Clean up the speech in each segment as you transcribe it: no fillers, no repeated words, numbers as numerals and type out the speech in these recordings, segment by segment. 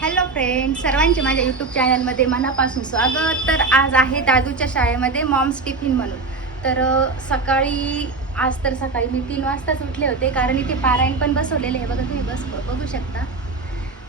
Hello friends, सर्वांचे माझ्या YouTube चॅनलमध्ये मनापासून स्वागत. तर आज आहे दादूच्या शाळेमध्ये मॉम्स टिफिन म्हणून. तर सकाळी मी 3 वाजताच उठले होते, कारण इथे पारायण पण बसवलेले आहे. बघा तुम्ही बघू शकता.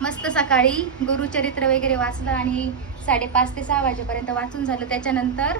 मस्त सकाळी गुरुचरित्र वगैरे वाचलं आणि 5:30 ते 6 वाजेपर्यंत वाचून झालं. त्याच्यानंतर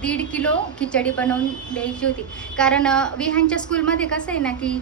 1.5 किलो खिचडी बनवून द्यायची होती, कारण विहानच्या स्कूलमध्ये कसं आहे ना की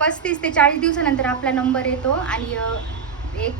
35 ते 40 दिवसानंतर आपला नंबर येतो. आणि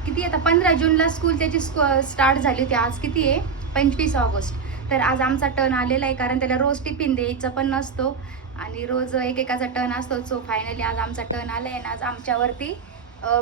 किती आता 15 जूनला स्कूल त्याची स्टार्ट झाली होती. आज किती आहे? 25 ऑगस्ट. तर आज आमचा टर्न आलेला आहे, कारण त्याला रोज टिफिन द्यायचा पण नसतो आणि रोज एकेकाचा टर्न असतो. सो फायनली आज आमचा टर्न आला आहे. आणि आज आमच्यावरती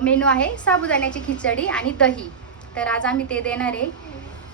मेनू आहे साबुदाण्याची खिचडी आणि दही. तर आज आम्ही ते देणार आहे.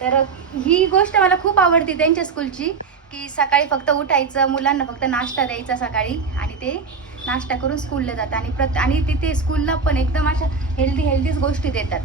तर ही गोष्ट मला खूप आवडते त्यांच्या स्कूलची, की सकाळी फक्त उठायचं, मुलांना फक्त नाश्ता द्यायचा सकाळी आणि ते नाश्ता करून स्कूलला जातात. आणि तिथे स्कूलला पण एकदम अशा हेल्दीच गोष्टी देतात.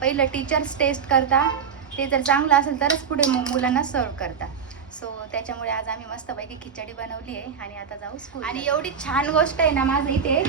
पहिलं टीचर्स टेस्ट करतात, ते जर चांगलं असेल तरच पुढे मुलांना सर्व करतात. सो त्याच्यामुळे आज आम्ही मस्तपैकी खिचडी बनवली आहे आणि आता जाऊ स्कूल. आणि एवढी छान गोष्ट आहे ना, माझं इथे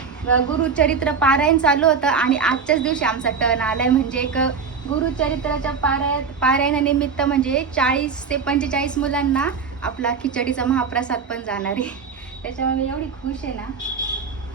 गुरुचरित्र पारायण चालू होतं आणि आजच्याच दिवशी आमचा टर्न आलाय. म्हणजे एक गुरुचरित्राच्या पारायणानिमित्त म्हणजे 40 ते 45 मुलांना आपला खिचडीचा महाप्रसाद पण जाणार आहे. त्याच्यामुळे मी एवढी खुश आहे ना.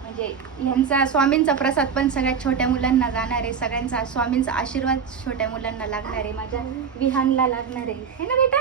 म्हणजे ह्यांचा स्वामींचा प्रसाद पण सगळ्या छोट्या मुलांना जाणार आहे. सगळ्यांचा स्वामींचा आशीर्वाद छोट्या मुलांना लागणार आहे, माझ्या विहानला लागणार आहे ना बेटा.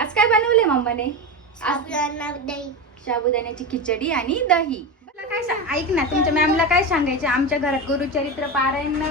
आज काय बनवले मम्माने? साबुदाण्याची खिचडी आणि दही. ऐक ना, तुमच्या मॅमला काय सांगायचं? आमच्या घरात गुरुचरित्र पारायण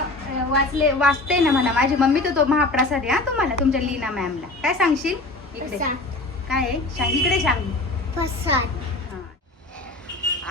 वाचते ना म्हणा माझी मम्मी. तो महाप्रसाद आहे तुम्हाला, तुमच्या लीना मॅमला. काय सांगशील? इकडे काय आहे सांग, इकडे सांग. प्रसाद.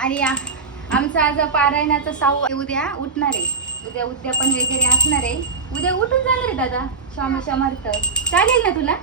आणि आमचा आज पारायणाचा 6 उद्या उठणार आहे. उद्या उद्यापन वगैरे असणार आहे. उद्या उठून जाणार आहे दादा. स्वामी समर्थ. चालेल ना तुला?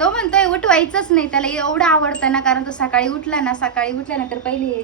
तो म्हणतोय उठवायचंच नाही, त्याला एवढं आवडतं ना, कारण तो सकाळी उठल्यानंतर पहिले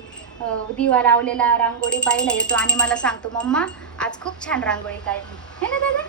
दिवा लावलेला रांगोळी पाहायला येतो आणि मला सांगतो मम्मा आज खूप छान रांगोळी काढली है ना दादा.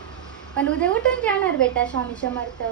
पण उद्या उठून जाणार बेटा स्वामी समर्थ.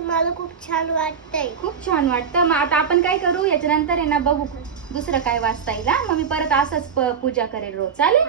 मला खूप छान वाटतंय. खूप छान वाटतं. मग आता आपण काय करू, याच्यानंतर आहे ना बघू दुसरं काय वाचता येईल. मग मी परत असंच पूजा करेल रोज. चालेल?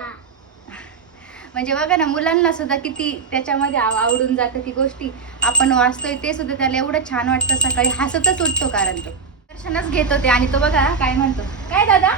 म्हणजे बघा ना, मुलांना सुद्धा किती त्याच्यामध्ये आवडून जातं ती गोष्टी आपण वाचतोय, ते सुद्धा त्याला एवढं छान वाटतं. सकाळी हसतच उठतो, कारण तो दर्शनच घेत होते. आणि तो बघा काय म्हणतो. काय दादा?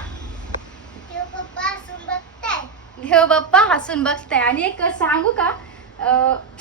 देव बाप्पा हसून बघताय. आणि एक सांगू का,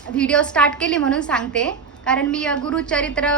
व्हिडिओ स्टार्ट केली म्हणून सांगते, कारण मी गुरुचरित्र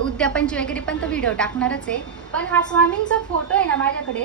उद्यापनची वगैरे पण तो व्हिडिओ टाकणारच आहे. पण हा स्वामींचा फोटो आहे ना माझ्याकडे,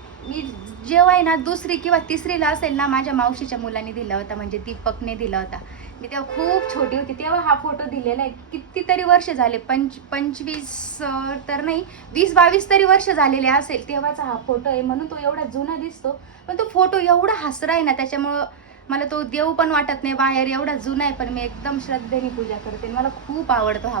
मी जेव्हा आहे ना 2री किंवा 3रीला असेल ना, माझ्या मावशीच्या मुलांनी दिला होता, म्हणजे दीपकने दिला होता. मी तेव्हा खूप छोटी होती, तेव्हा हा फोटो दिलेला आहे. कितीतरी वर्ष झाले, 25 तर नाही, 20-22 तरी वर्ष झालेले असेल तेव्हाचा हा फोटो आहे. म्हणून तो एवढा जुना दिसतो. पण तो फोटो एवढा हसरा आहे ना, त्याच्यामुळं मला तो देव पण वाटत नाही बाहेर, एवढा जुना आहे. पण मी एकदम श्रद्धेने पूजा करते. मला खूप आवडतो हा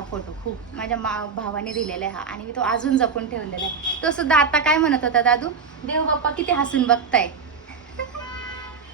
फोटो, खूप. माझ्या भावाने दिलेला आहे हा, आणि मी तो अजून जपून ठेवलेला आहे. तो सुद्धा आता काय म्हणत होता, दादू देव बाप्पा किती हसून बघताय.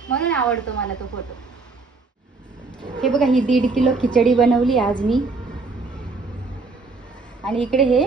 म्हणून आवडतो मला तो फोटो. हे बघा, ही 1.5 किलो खिचडी बनवली आज मी. आणि इकडे हे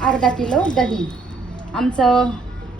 अर्धा किलो दही. आमचं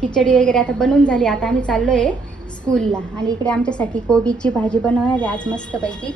खिचडी वगैरे आता बनवून झाली. आता आम्ही चाललो आहे स्कूलला. आणि इकडे आमच्यासाठी कोबीची भाजी बनवणार आहे आज मस्तपैकी,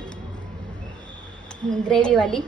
ग्रेव्हीवाली.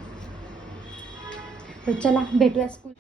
तर चला भेटूया स्कूल.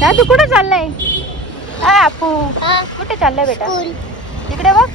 दादू कुठे चाललाय? आपू कुठे चाललाय बेटा? इकडे बघ.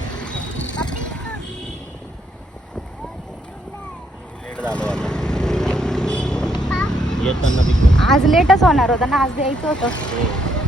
आज लेटच होणार होता ना, आज द्यायचं होतं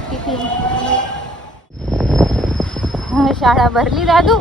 टिफिन. शाळा भरली दादू.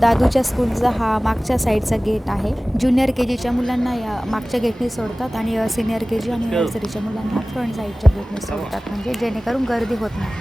दादूच्या स्कूलचा हा मागच्या साईडचा गेट आहे. ज्युनियर KGच्या मुलांना या मागच्या गेटने सोडतात आणि सिनियर KG आणि नर्सरीच्या मुलांना फ्रंट साईडच्या गेटने सोडतात, म्हणजे जेणेकरून गर्दी होत नाही.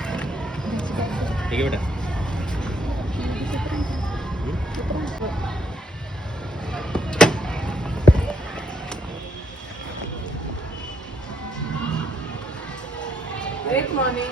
Great morning.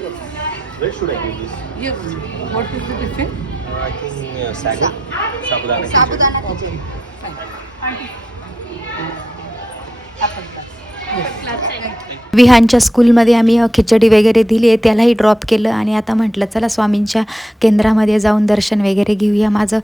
Yes. Where should I give this? Yes. What is the tiffin? I think sagu, sabudana. Sabudana khichdi. Fine. Auntie. Apple plus. विहानच्या स्कूलमध्ये आम्ही खिचडी वगैरे दिली आहे, त्यालाही ड्रॉप केलं आणि आता म्हटलं चला स्वामींच्या केंद्रामध्ये जाऊन दर्शन वगैरे घेऊया. माझं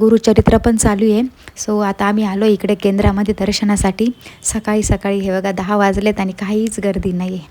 गुरुचरित्र पण चालू आहे. सो आता आम्ही आलो इकडे केंद्रामध्ये दर्शनासाठी. सकाळी सकाळी हे बघा 10 वाजलेत आणि काहीच गर्दी नाही आहे.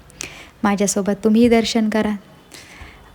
माझ्यासोबत तुम्हीही दर्शन करा.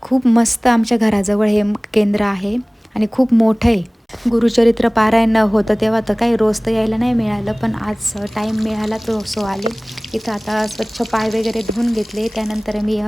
खूप मस्त आमच्या घराजवळ हे केंद्र आहे आणि खूप मोठं आहे. गुरुचरित्र पारायण होतं तेव्हा तर काही रोज तर यायला नाही मिळालं, पण आज टाईम मिळाला तो सो आले. इथं आता स्वच्छ पाय वगैरे धुवून घेतले. त्यानंतर मी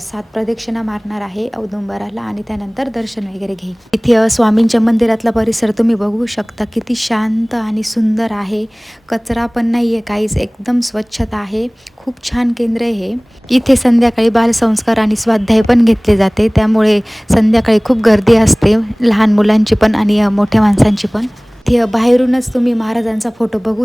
7 प्रदक्षिणा मारणार आहे औदुंबराला आणि त्यानंतर दर्शन वगैरे घेईन. इथे स्वामींच्या मंदिरातला परिसर तुम्ही बघू शकता, किती शांत आणि सुंदर आहे. कचरा पण नाही आहे काहीच, एकदम स्वच्छता आहे. खूप छान केंद्र आहे हे. इथे संध्याकाळी बालसंस्कार आणि स्वाध्याय पण घेतले जाते, त्यामुळे संध्याकाळी खूप गर्दी असते, लहान मुलांची पण आणि मोठ्या माणसांची पण. इथे बाहेरूनच तुम्ही महाराजांचा फोटो बघू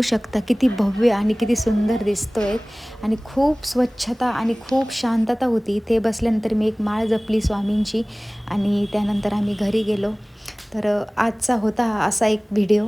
शकता, किती भव्य आणि किती सुंदर दिसतोय आणि खूप स्वच्छता आणि खूप शांतता होती. इथे बसल्यानंतर मी एक माळ जपली स्वामींची आणि त्यानंतर आम्ही घरी गेलो. तर आजचा होता असा एक व्हिडिओ.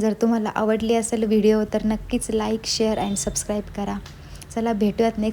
जर तुम्हाला आवडली असेल व्हिडिओ तर नक्कीच लाईक, शेअर अँड सबस्क्राईब करा. चला भेटूयात नेक्स्ट